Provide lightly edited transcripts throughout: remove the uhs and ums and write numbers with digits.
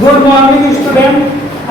Good morning student.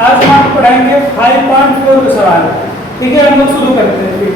आज हम आपको पढ़ाएंगे 5.4 का सवाल। ठीक है, हम लोग शुरू करते हैं। फिर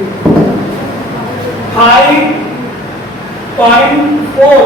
5.4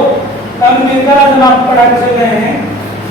हम मिलकर आज हम आपको पढ़ाने चल रहे हैं।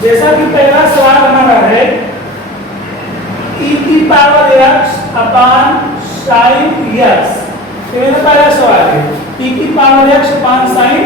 जैसा कि पहला सवाल हमारा है e की पावर x अपान sin x। ये मेरा पहला सवाल है, e की पावर x अपान sin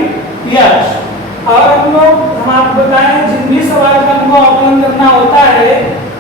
x। और हम आपको बताएं जिन भी सवाल का हमको अवकलन करना होता है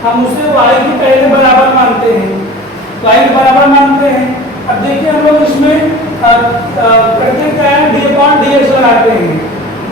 हम उसे y के पहले बराबर मानते हैं, y के बराबर मानते हैं। अब देखिए हम लोग इसमें करते क्या है, d/dx लगाते हैं।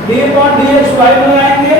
d/dx y लगाएंगे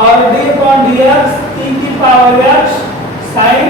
और d/dx e की पावर x sin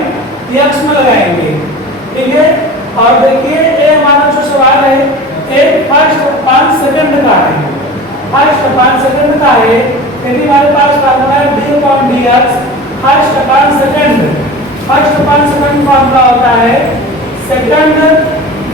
x में लगाएंगे। ठीक है, और देखिए ये हमारा जो सवाल है ये फर्स्ट 5 सेकंड का है। फर्स्ट 5 सेकंड का है, यदि हमारे पास फार्मूला है d/dx first 5 second. First 5 second formula होता है सेकंड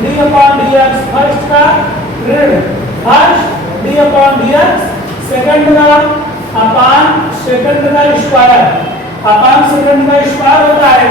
d/dx फर्स्ट का ऋण फर्स्ट d/dx सेकंड का अपान सेकंड का स्क्वायर। अपान सेकंड का स्क्वायर होता है,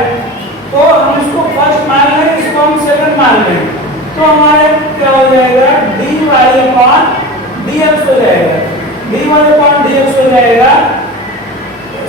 तो हम इसको फर्स्ट मान लें, इसको हम सेकंड मान लें, तो हमारे क्या हो जाएगा dy/dx हो जाएगा। dy/dx हो जाएगा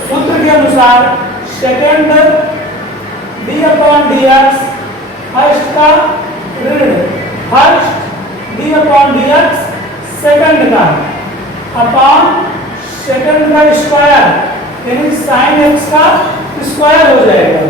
सूत्र के अनुसार सेकंड d/dx फर्स्ट का ऋण फर्स्ट d/dx सेकंड का अपॉन सेकंड का स्क्वायर यानी sin x का स्क्वायर हो जाएगा।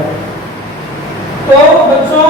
तो बच्चों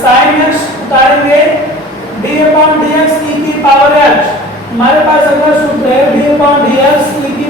sin x उतारेंगे d/dx e की पावर x। हमारे पास अगला सूत्र है d/dx e की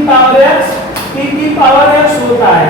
पावर x होता है,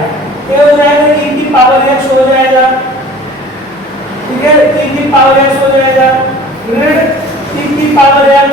ये हो जाएगा e की पावर x हो जाएगा। ठीक है, e की पावर x हो जाएगा ऋण e की पावर x।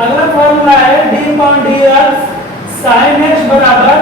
अगला फॉर्मूला है d/dx sin x बराबर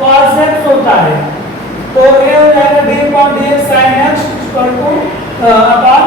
cos x होता है, तो ये हो जाएगा d/dx sin x upon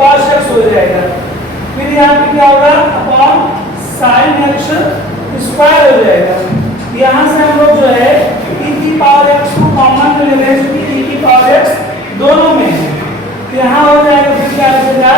cos x हो जाएगा। फिर यहाँ पे क्या होगा अपॉन sin x स्क्वायर हो जाएगा। यहाँ से हम लोग जो है e की पावर x को कॉमन ले लेंगे क्योंकि e की पावर x दोनों में है। यहाँ हो जाएगा फिर क्या बचेगा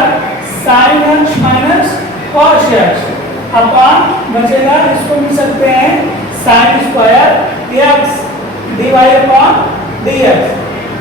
sin x minus cos x upon बचेगा, इसको मिल सकते हैं sin स्क्वायर x dy/dx।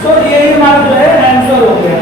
तो यही हमारा जो है आंसर हो गया।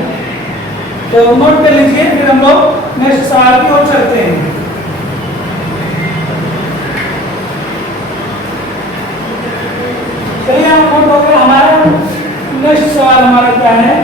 तो नोट कर लीजिए, फिर हम लोग नेक्स्ट सवाल की ओर चलते हैं। चलिए हम नोट हो गया। हमारा नेक्स्ट सवाल हमारा क्या है,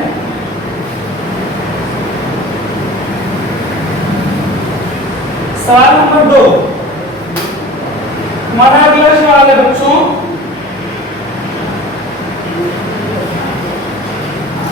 सवाल नंबर 2। हमारा अगला सवाल है बच्चों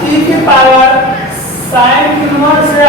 e की पावर sin इनवर्स x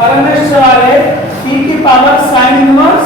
और नेक्स्ट सवाल है e की पावर sin इनवर्स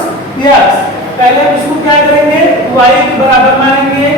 x। पहले हम इसको क्या करेंगे y के बराबर मानेंगे,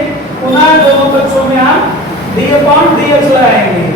पुनः दोनों पक्षों में हम d/dx लगाएंगे।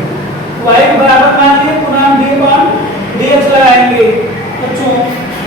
y के बराबर मानिए, पुनः हम d/dx लगाएंगे। बच्चों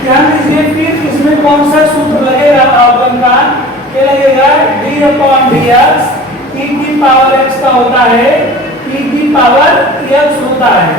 ध्यान दीजिए, फिर इसमें कौन सा सूत्र लगेगा अवकलन का, ये लगेगा d/dx e की पावर x का होता है, e की पावर x होता है,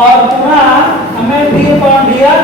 और पुनः हमें d/dx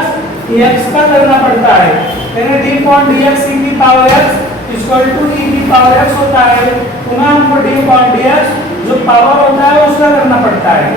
x का करना पड़ता है, यानी d/dx e की power x equal to e की पावर x होता है, पुनः हमको d/dx जो पावर होता है उसका करना पड़ता है।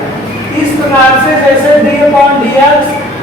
इस प्रकार से जैसे d/dx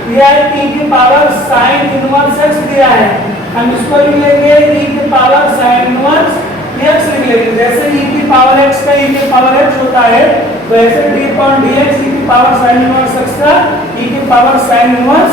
दिया है e की पावर sin इनवर्स x दिया है, हम इसको लिख लेंगे e की पावर sin इनवर्स x लिख लेंगे। जैसे e की पावर x का e की पावर x होता है, वैसे d/dx e की पावर sin इनवर्स x का e की पावर sin इनवर्स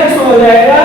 x हो जाएगा,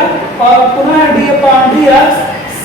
और पुनः d/dx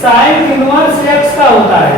sin इनवर्स x का होता है।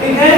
ठीक है,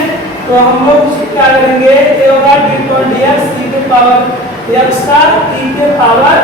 तो हम लोग क्या करेंगे, ये होगा d/dx e की पावर x का e के पावर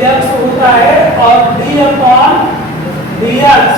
x होता है और d/dx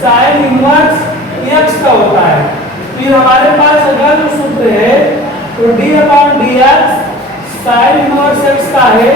sin इनवर्स x का होता है। फिर हमारे पास अगला जो सूत्र है तो d/dx sin इनवर्स x का है,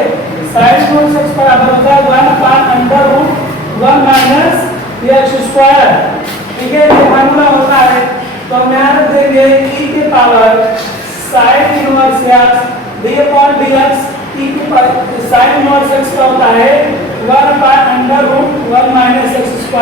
sin इनवर्स x बराबर होता है 1/√1 - x²। ठीक है, ये फार्मूला होता है। तो हम यहाँ रख देंगे e के power sine inverse x d upon dx। e के पावर साइन इनवर्स x का होता है 1/√1 - x²।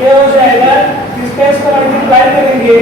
ये हो जाएगा, इसका इसको मल्टीप्लाई करेंगे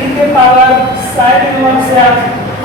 e के power sine inverse x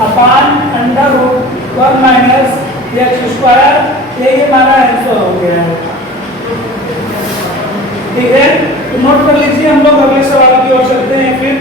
upon √1 - x²। ये हमारा आंसर हो गया है। ठीक है, तो नोट कर लीजिए। हम लोग अगले सवाल की ओर चलते हैं। फिर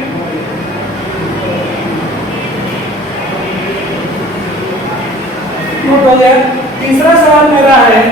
नोट हो गया। तीसरा सवाल मेरा है,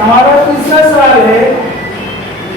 हमारा तीसरा सवाल है,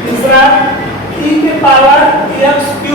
तीसरा e के पावर x³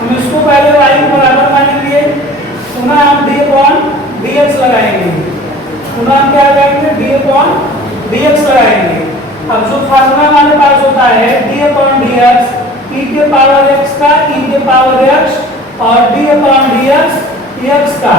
हम इसको पहले y के बराबर मानेंगे, पुनः हम d अपॉन dx लगाएंगे, पुनः हम क्या लगाएंगे d अपॉन dx लगाएंगे। अब जो फार्मूला हमारे पास होता है d अपॉन dx, e के पावर x का e के पावर x और d अपॉन dx x का।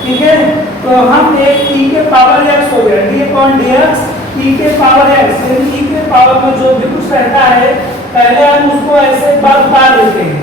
ठीक है, तो हम एक e के पावर x हो गया, d अपॉन dx e के पावर x, यानी e के पावर में जो भी कुछ रहता है पहले हम उसको ऐसे एक बार उतार देते हैं।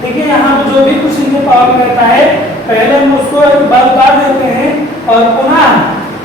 ठीक है, यहाँ पर जो भी कुछ इनके पावर में रहता है पहले हम उसको एक बार उतार देते हैं और पुनः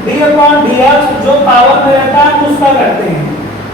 d अपॉन dx जो पावर में रहता है उसका करते हैं,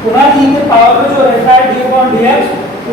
पुनः e के पावर में जो रहता है d अपॉन dx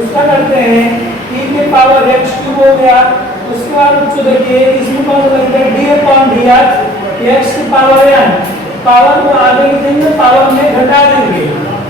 उसका करते हैं। e के पावर x³ हो गया। उसके बाद बच्चों देखिए इसमें कौन सा लगेगा d अपॉन dx x की पावर n, पावर को आगे लिखेंगे, पावर में घटा देंगे।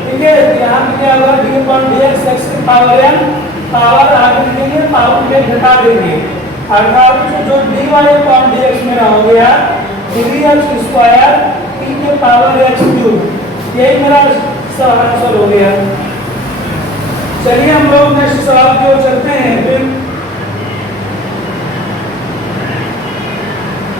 ठीक है, यहाँ पे क्या होगा d अपॉन dx x की पावर n, पावर आगे लिखेंगे, पावर में घटा देंगे। अर्थात जो dy अपॉन dx मेरा हो गया dx² e के पावर x³। यही मेरा सवाल आंसर हो गया। चलिए हम लोग नेक्स्ट सवाल की ओर चलते हैं। फिर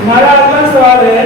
हमारा अगला सवाल है,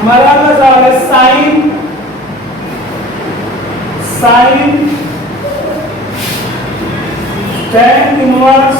हमारा अगला सवाल है साइन tan इनवर्स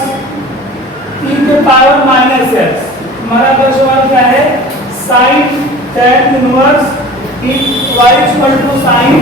e के पावर -x। हमारा अगला सवाल क्या है, sine tan inverse y = sine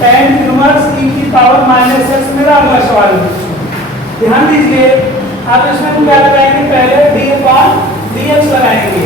tan inverse e की पावर -x मेरा अगला सवाल है। ध्यान दीजिए, आप इसमें हम क्या लगाएंगे, पहले d अपॉन dx लगाएंगे।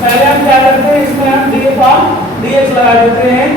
पहले हम क्या करते हैं, इसमें हम d अपॉन dx लगा देते हैं,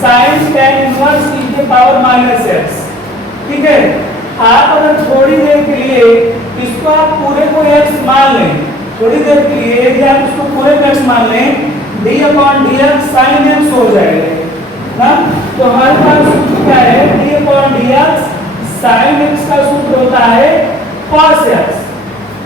साइन tan इनवर्स e के पावर -x। ठीक है, आप अगर थोड़ी देर के लिए इसको आप पूरे को x मान लें, थोड़ी देर के लिए यदि आप इसको पूरे को x मान लें, d upon dx sine x हो जाएगा ना। तो हमारे पास सूत्र क्या है, d upon dx sine x का सूत्र होता है cos x।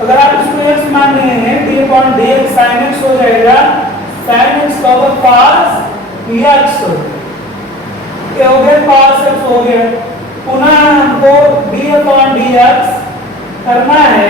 अगर आप इसको x मान रहे हैं, d upon dx sine x हो जाएगा, साइन x का होगा cos x, ये हो गया cos x हो गया। पुनः हमको d अपॉन dx करना है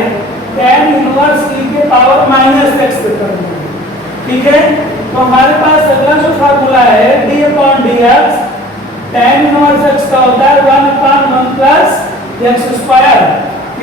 tan इनवर्स e के पावर -x से करना है। ठीक है, तो हमारे पास अगला जो फार्मूला है d upon dx tan inverse x का होता है 1/1 + x²,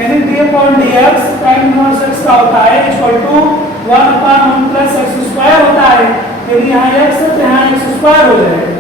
यानी d upon dx tan inverse x का होता है = 1/1 + x² होता है। यदि यहाँ x है तो यहाँ x² हो जाएगा।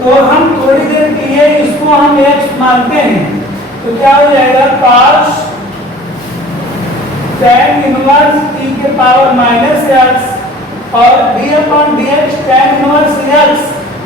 तो हम थोड़ी देर के लिए इसको हम x मानते हैं, तो क्या हो जाएगा, cos tan इनवर्स e के पावर -x और d upon dx tan inverse x,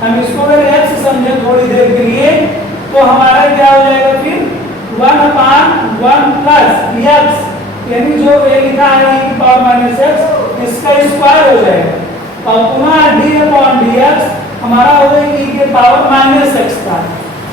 हम इसको अगर x समझे थोड़ी देर के लिए तो हमारा क्या हो जाएगा, फिर 1/1 + x, यानी जो a लिखा है e की पावर -x इसका स्क्वायर हो जाएगा। और पुनः d अपॉन dx हमारा हो गया e के पावर -x का।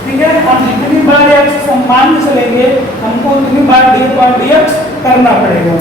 ठीक है, हम जितनी बार x सम्मान में चलेंगे हमको उतनी बार d अपॉन dx करना पड़ेगा।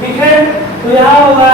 ठीक है, तो यहाँ होगा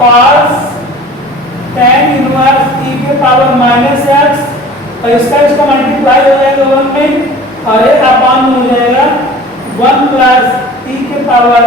cos tan इनवर्स e के पावर -x और इसका मल्टीप्लाई हो जाएगा 1 में और एक अपॉन में हो जाएगा 1 + e के पावर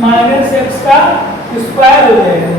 -x का स्क्वायर हो जाएगा।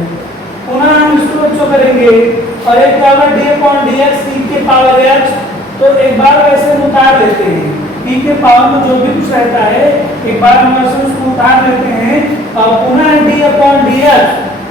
पुनः हम इसको बच्चों करेंगे और एक क्या होगा d अपॉन dx e के पावर x, तो एक बार वैसे उतार लेते हैं, e के पावर में जो भी कुछ रहता है एक बार हम ऐसे उसको उतार लेते हैं और पुनः d अपॉन dx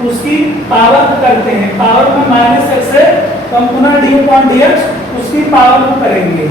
उसकी पावर करते हैं, पावर में माइनस x है तो हम पुनः d अपॉन dx उसकी पावर को करेंगे।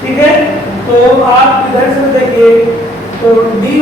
ठीक है, तो आप इधर से देखिए तो dy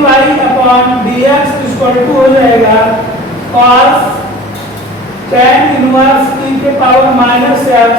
upon dx equal to हो जाएगा cos tan इनवर्स e के power minus x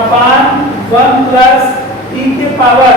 upon 1 plus e के पावर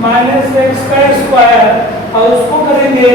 माइनस एक्स का स्क्वायर और उसको करेंगे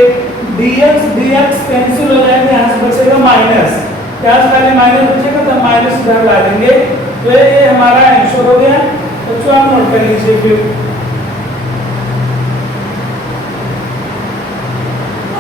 dx dx कैंसिल हो जाएगा, यहाँ से बचेगा माइनस, क्या पहले माइनस बचेगा तो माइनस इधर ला देंगे तो ये हमारा आंसर हो गया। तो आप नोट कर लीजिए फिर।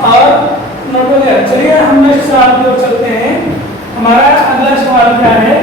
और नोट हो गया। चलिए हम नेक्स्ट सवाल की ओर चलते हैं। हमारा अगला सवाल क्या है,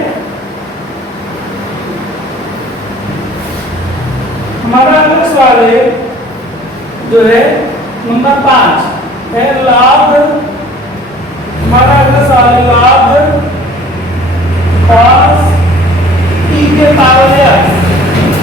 हमारा अगला सवाल है जो है नंबर 5 है लॉग, हमारा अगला सवाल है लॉग cos e के पावर x।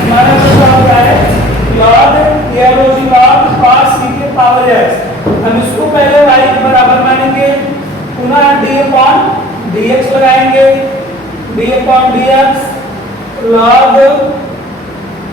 हमारा अगला सवाल क्या है, लॉग या रोजी लॉग cos e के पावर x। हम इसको पहले y के बराबर मानेंगे, पुनः d अपॉन dx लगाएंगे, d upon dx log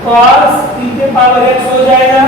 cos e के पावर x हो जाएगा।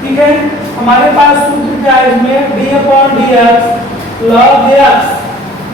ठीक है, हमारे पास सूत्र क्या है इसमें, d upon dx log x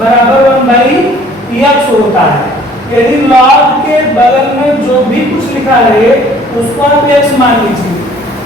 बराबर 1/x होता है। यदि log के बगल में जो भी कुछ लिखा है उसको आप x मान लीजिए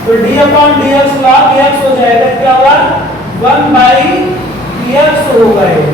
तो d upon dx log x हो जाएगा, क्या हुआ 1/x होगा ये।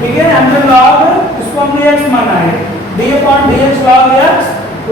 ठीक है, हमने log इसको हमने x माना है, d upon dx log x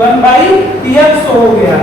1/x हो गया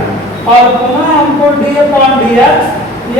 और पुनः हमको d अपॉन dx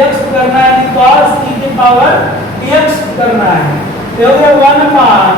x करना है, cos e के पावर x करना है, ये हो गया 1 अपॉन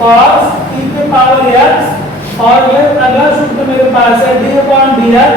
cos e के पावर x और ये अगला सूत्र मेरे पास है d upon dx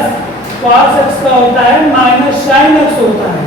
cos x का होता है माइनस sin x होता है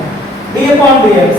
d अपॉन dx।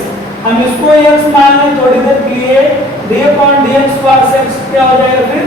हम इसको x मान लें थोड़ी देर के लिए, d upon dx cos x क्या हो जाएगा फिर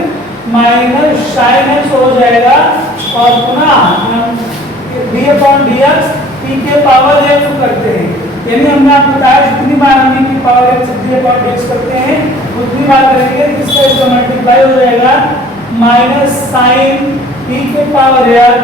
माइनस sin x हो जाएगा और पुनः हम d अपॉन dx e के पावर x करते हैं, यानी हमने आपको बताया जितनी बार हम e की power x d upon dx करते हैं उतनी बार करेंगे, इसका इसका मल्टीप्लाई हो जाएगा माइनस sin e के power x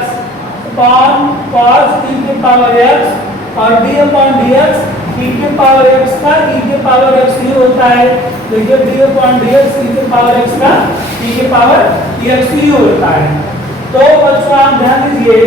upon cos e के पावर x और d अपॉन dx e के पावर x का e के पावर x ही होता है। देखिए d अपॉन dx e के पावर x का e के पावर x ही होता है। तो बच्चों आप ध्यान दीजिए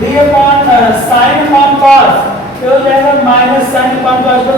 d upon sin upon cos ये हो जाएगा माइनस sin अपॉन cos का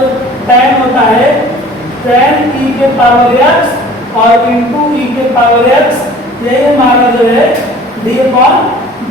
tan होता है tan e के पावर x और इनटू e के पावर x, ये हमारा जो है d अपॉन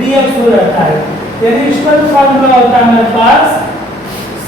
dx हो जाता है। यानी इसका जो फॉर्मूला होता है हमारे पास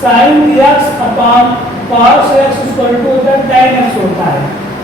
sin x upon cos x equal to होता है tan x होता है।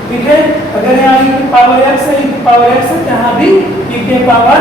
ठीक है, अगर यहाँ e की पावर x है, e की पावर x है, यहाँ भी e के पावर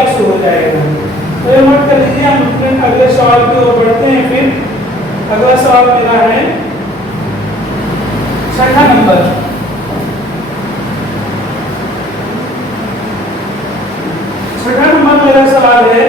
x हो जाएगा। तो ये नोट कर लीजिए। हम फ्रेंड अगले सवाल की ओर बढ़ते हैं। फिर अगला सवाल मेरा है 6वां नंबर। 6वां नंबर मेरा सवाल है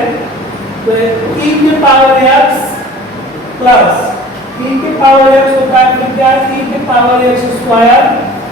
तो e के पावर x प्लस e के पावर x होता है फिर क्या e के पावर x स्क्वायर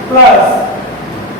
प्लस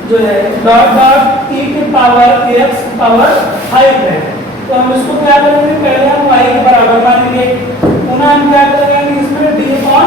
जो है डॉट डॉट e के पावर x पावर 5 है। तो हम इसको क्या करेंगे, पहले हम y के बराबर मानेंगे, पुनः हम क्या करेंगे इसमें d अपॉन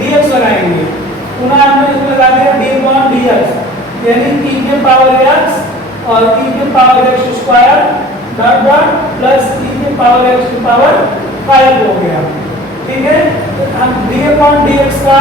dx लगाएंगे, पुनः हमने इसमें लगा दिया d अपॉन dx यानी e के पावर x और e के power x square dot dot plus e के पावर x की पावर 5 हो गया। ठीक है, तो हम d अपॉन dx का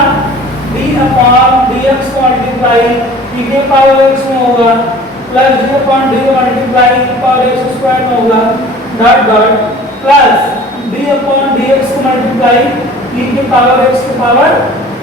d अपॉन dx को मल्टीप्लाई e के पावर x में होगा plus d upon d multiply e के पावर x स्क्वायर में होगा dot dot plus d upon dx को मल्टीप्लाई e के पावर x की पावर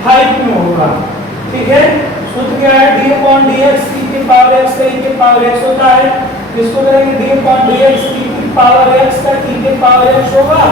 5 में होगा। ठीक है, सूत्र क्या है d अपॉन dx e के पावर x का e के पावर x होता है, इसको करेंगे d अपॉन dx e के पावर x का e के पावर x होगा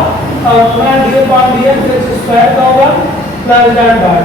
और पुनः d upon dx x square का होगा प्लस डॉट डॉट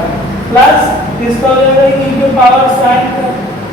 प्लस इसका हो जाएगा e के पावर sin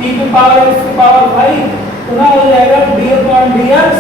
e के पावर x की पावर 5 पुनः हो जाएगा d अपॉन dx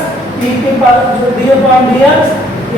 e के power d upon dx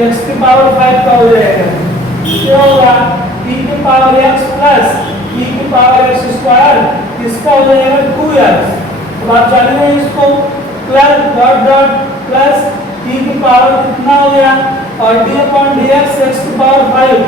x की पावर 5 का हो जाएगा क्या होगा e की पावर x प्लस e की पावर x स्क्वायर इसका हो जाएगा 2x। अब आप जानेंगे इसको plus dot dot plus e की पावर कितना हो गया और d अपॉन dx x की पावर 5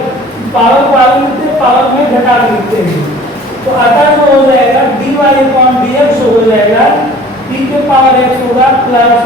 पावर को आगे लिखते हैं पावर में घटा के लिखते हैं तो अतः जो हो जाएगा dy अपॉन dx हो जाएगा e के पावर x होगा प्लस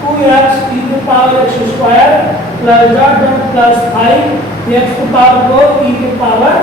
2x e के power x square plus dot dot plus 5 x की पावर 4 e की पावर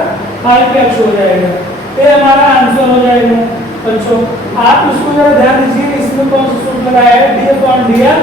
5x हो जाएगा। ये हमारा आंसर हो जाएगा। बच्चों आप इसको जरा ध्यान दीजिए इसमें कौन सा सूत्र लगाया है d अपॉन dx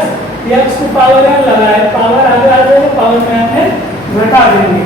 x की पावर n लगाया है पावर आगे आ जाएगा पावर में हमने घटा देंगे।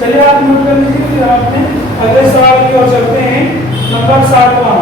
चलिए आप नोट कर लीजिए फिर आपने अगले सवाल की ओर चलते हैं नंबर 7वां।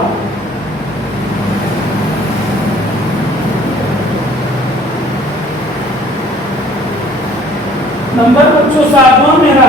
नंबर बच्चों 7वां मेरा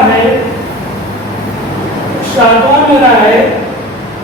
है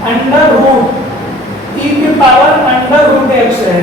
अंडर रूट e की पावर अंडर रूट x है।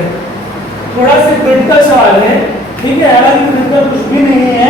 थोड़ा सा क्रिटिकल सवाल है ठीक है हालांकि क्रिटिकल कुछ भी नहीं है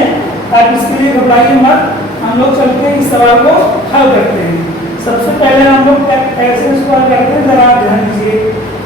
आप इसके लिए घबराइए मत। हम लोग चलते हैं इस सवाल को हल करते हैं। सबसे पहले हम लोग कैसे इसको हल करते हैं जरा आप ध्यान दीजिए।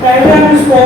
पहले हम इसको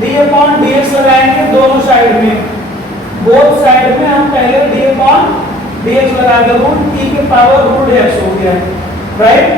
d अपॉन dx लगाएंगे दोनों साइड में बोथ साइड में हम पहले d अपॉन dx लगा दें रूट e की पावर रूट x हो गया राइट।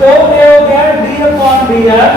तो ये हो गया d अपॉन dx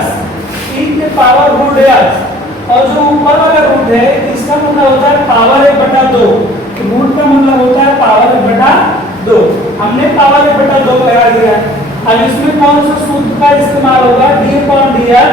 e की पावर रूट x और जो ऊपर वाला रूट है इसका मतलब होता है पावर 1/2 रूट का मतलब होता है पावर 1/2 हमने पावर 1/2 लगा दिया। अब इसमें कौन सा सूत्र का इस्तेमाल होगा d अपॉन dx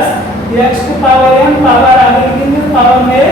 x की पावर n पावर आगे लिखेंगे पावर में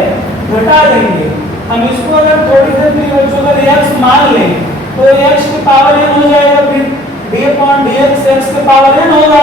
घटा देंगे। हम इसको अगर थोड़ी देर के लिए बच्चों अगर x मान लें तो x की पावर n हो जाएगा फिर d अपॉन dx x की पावर n होगा।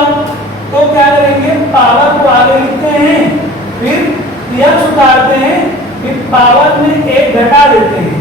तो क्या करेंगे पावर को आगे लिखते हैं फिर x उतारते हैं फिर पावर में 1 घटा देते हैं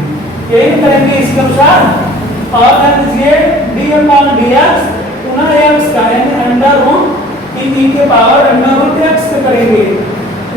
यही करेंगे इसके अनुसार। और ध्यान दीजिए d अपॉन dx पुनः x का यानी अंडर रूट e के पावर अंडर रूट x से करेंगे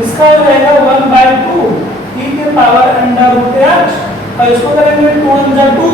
इसका हो जाएगा 1/2 e के पावर अंडर रूट x और इसको करेंगे 2 × 2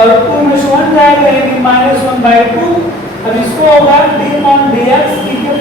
और 2 में से 1 जाएगा यानी -1/2। अब इसको होगा d अपॉन dx e के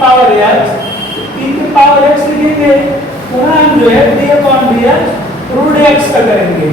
पावर x लिखेंगे पुनः हम जो है d upon dx root x का करेंगे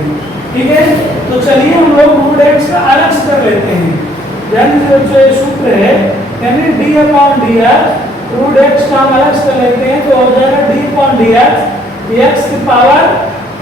ठीक है। तो चलिए हम लोग रूट x का अलग से कर लेते हैं यानी जो सूत्र है यानी d upon dx root x का हम अलग से कर लेते हैं तो हो जाएगा d अपॉन dx x की पावर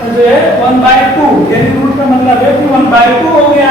जो है 1/2 यानी रूट का मतलब है कि 1/2 हो गया।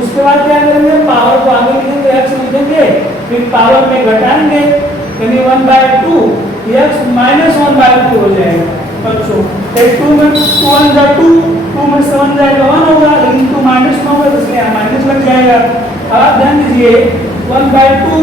उसके बाद क्या करेंगे पावर को आगे लिखेंगे x लिखेंगे फिर पावर में घटाएंगे यानी 1/2 x -1/2 हो जाएगा। बच्चों 2 में 2 × 2 2 में 7 जाएगा 1 होगा लेकिन 2 माइनस में होगा इसलिए यहाँ माइनस लग जाएगा। अब आप ध्यान दीजिए 1/2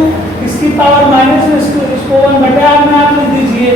इसकी पावर माइनस है इसको 1/2 में आप लिख दीजिए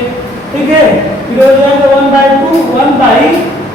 ठीक है। फिर हो जाएगा 1/2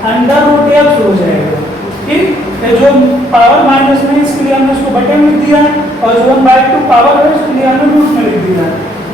1/√x हो जाएगा ठीक है। जो पावर माइनस में इसके लिए हमने इसको बटे में लिख दिया और जो 1/2 पावर है उसके लिए हमने रूट में लिख दिया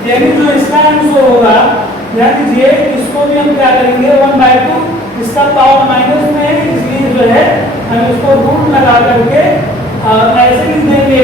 यानी जो इसका आंसर होगा ध्यान दीजिए इसको भी हम क्या करेंगे 1/2 इसका पावर माइनस में है इसलिए जो है हम इसको रूट लगा करके ऐसे लिख देंगे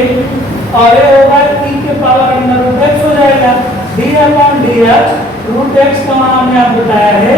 और ये होगा e के पावर अंडर रूट x हो जाएगा d upon dx root x का मान हमने आप बताया है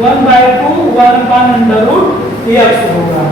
1/2 1/√x होगा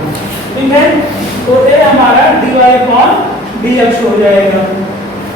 ठीक है। तो ये हमारा dy अपॉन dx हो जाएगा।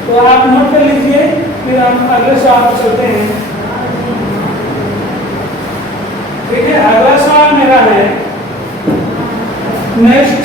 तो आप नोट कर लीजिए फिर हम अगले सवाल पर चलते हैं ठीक है। अगला सवाल मेरा है नेक्स्ट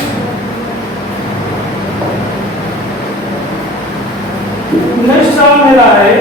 सवाल मेरा है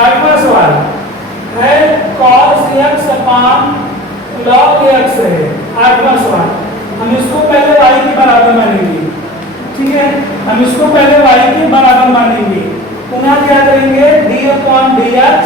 8वां सवाल है cos x अपान log x है 8वां सवाल। हम इसको पहले y के बराबर मानेंगे ठीक है। हम इसको पहले y के बराबर मानेंगे पुनः क्या करेंगे d अपॉन dx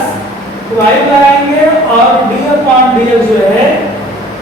y लगाएंगे और d अपॉन dx जो है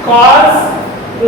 cos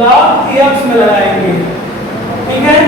log x में लगाएंगे ठीक है।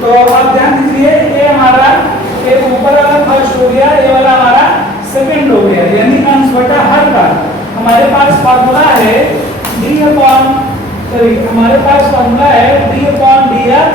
तो अब ध्यान दीजिए ये हमारा ये ऊपर वाला फर्स्ट हो गया ये वाला हमारा सेकंड हो गया यानी अंश बटा हर का हमारे पास फार्मूला है d अपॉन हमारे पास फार्मूला है d अपॉन dx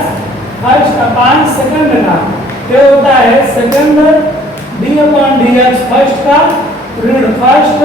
फर्स्ट अपान सेकंड का क्या होता है second D upon D x first का ऋण first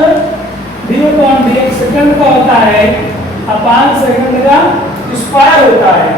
D upon D x second का होता है अपान सेकंड का स्क्वायर होता है।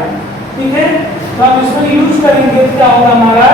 ठीक है, तो हम इसको यूज करेंगे, क्या होगा हमारा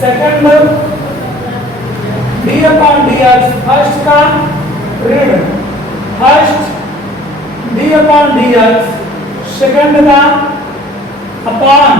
second D upon D x first का ऋण first D upon D x second का अपॉन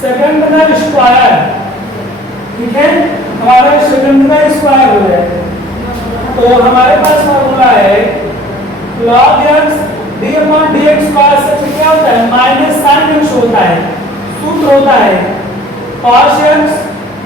सेकंड का स्क्वायर। ठीक है, हमारा सेकंड का स्क्वायर हो जाएगा। तो हमारे पास फॉर्मूला है log x d upon dx cos x क्या होता है माइनस sin x होता है, सूत्र होता है cos x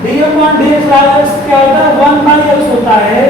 d upon dx log x क्या होता है 1 बाई x होता है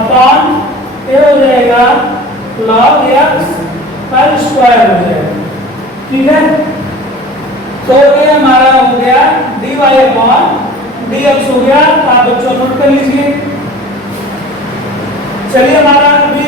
अपॉन ये हो जाएगा log x का स्क्वायर हो जाएगा। ठीक है, तो ये हमारा हो गया dy अपॉन dx हो गया। आप बच्चों नोट कर लीजिए। चलिए हमारा अभी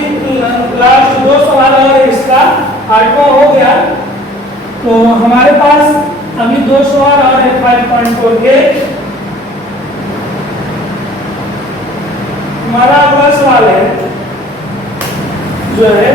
लास्ट 2 सवाल और इसका 8वां हो गया। तो हमारे पास अभी 2 सवाल और है 5.4 के। हमारा अगला सवाल है जो है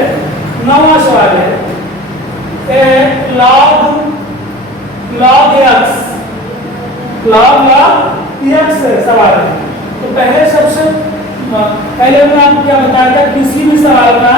9वां सवाल है log x सवाल है। तो पहले मैं आपको क्या बताया था, किसी भी सवाल का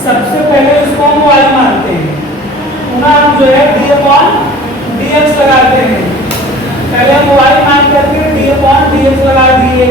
सबसे पहले उसको हम y मानते हैं, पुनः हम जो है d अपॉन dx लगाते हैं। पहले हम y मान करके d अपॉन dx लगा दिए।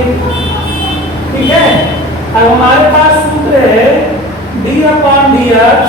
ठीक है, अब हमारे पास सूत्र है d upon dx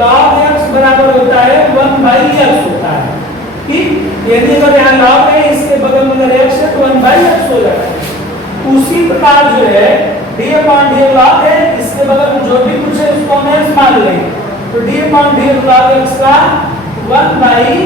log x बराबर होता है 1 बाई x होता है। ठीक, यदि अगर यहाँ log है इसके बगल में अगर x है तो 1 बाई x हो जाता है। उसी प्रकार जो है d अपॉन d log है, इसके बगल में जो भी कुछ है उसको हम x मान लेंगे। तो d upon d log x का 1 बाई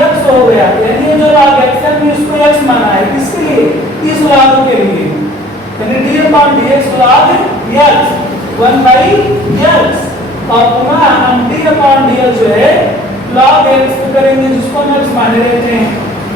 x हो गया। यानी ये जो log x है हमने इसको x माना है, किसके लिए, इस log के लिए। यानी d upon dx log x 1 by x और पुनः हम d अपॉन dx जो है log x करेंगे जिसको हम x माने रहते हैं।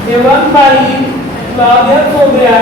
ये 1 बाई log x हो गया।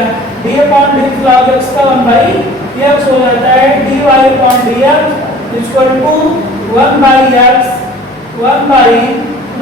d upon d log x का 1 बाई x हो जाता है। dy upon dx equal to 1 by x 1 by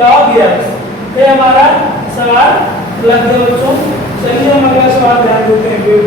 log x। ये हमारा सवाल लग गया बच्चों। चलिए हम अगला सवाल ध्यान देते हैं फिर।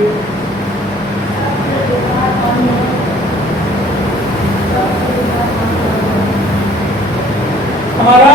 हमारा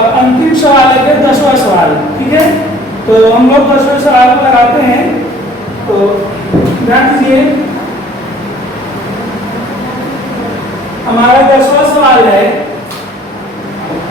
अब अंतिम सवाल है 10वां सवाल। ठीक है, तो हम लोग 10वें सवाल को लगाते हैं। तो ध्यान दीजिए, हमारा 10वां सवाल है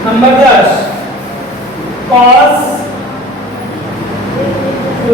number 10 cos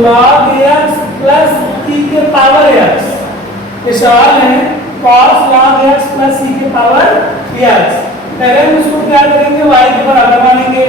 log x plus e के पावर x। ये सवाल है cos log x plus e के पावर x। पहले हम इसको क्या करेंगे, y के बराबर मानेंगे,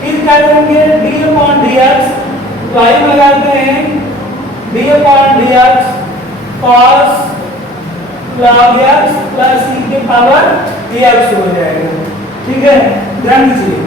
फिर क्या करेंगे d अपॉन dx y में लगाते हैं d upon dx cos log x plus e के पावर dx हो जाएगा। ठीक है, ध्यान दीजिए।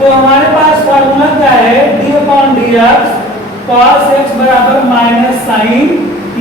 तो हमारे पास फॉर्मूला क्या है, d upon dx cos x बराबर माइनस sin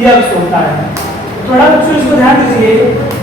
x होता है। थोड़ा बच्चों इसको ध्यान दीजिए,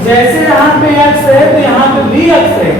जैसे यहाँ पे x है तो यहाँ पे भी x है,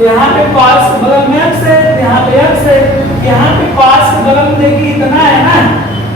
यहाँ पे cos के बगल में x है, यहाँ पे x है, यहाँ पे cos के बगल में देखिए इतना है ना,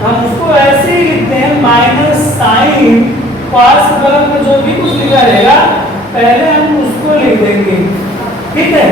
हम उसको ऐसे ही लिखते हैं माइनस साइन cos के बगल में जो भी कुछ लिखा रहेगा पहले हम उसको लिख देंगे। ठीक है,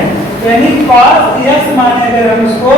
यानी cos x माने अगर हम इसको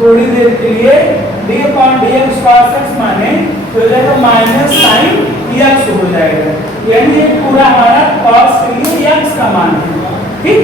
थोड़ी देर के लिए d upon dx cos x माने तो हो जाएगा माइनस साइन x हो जाएगा। यानी ये पूरा हमारा cos के लिए x का मान है। ठीक,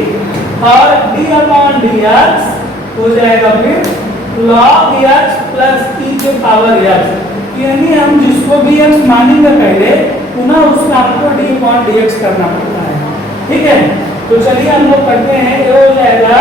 और d अपॉन dx हो जाएगा फिर log x प्लस e के पावर x। यानी हम जिसको भी x मानेंगे पहले पुनः उसका हमको d अपॉन dx करना पड़ता है। ठीक है, तो चलिए हम लोग करते हैं। ये हो जाएगा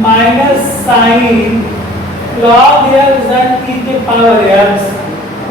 minus sine log x e के पावर x।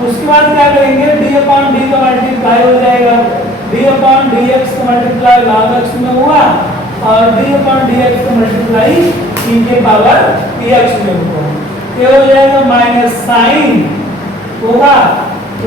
उसके बाद क्या करेंगे, d अपॉन d का मल्टीप्लाई हो जाएगा, d अपॉन dx का मल्टीप्लाई log x में हुआ और d अपॉन dx का मल्टीप्लाई e के पावर dx में हुआ। ये हो जाएगा माइनस साइन होगा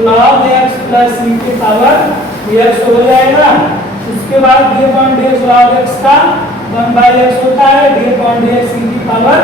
log x प्लस e की पावर x हो जाएगा। उसके बाद d upon dx log x का 1/x होता है, d अपॉन dx e की पावर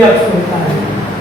x होता है।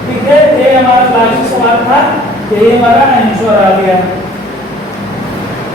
ठीक है, ये हमारा क्लासिक सवाल था, ये हमारा आंसर आ गया।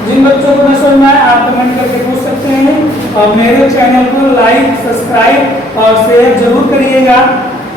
जिन बच्चों को न समझ में आए आप कमेंट करके पूछ सकते हैं और मेरे चैनल को लाइक सब्सक्राइब और शेयर जरूर करिएगा।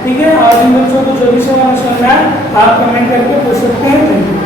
ठीक है, और जिन बच्चों को जो भी समझ में आए आप कमेंट करके पूछ सकते हैं।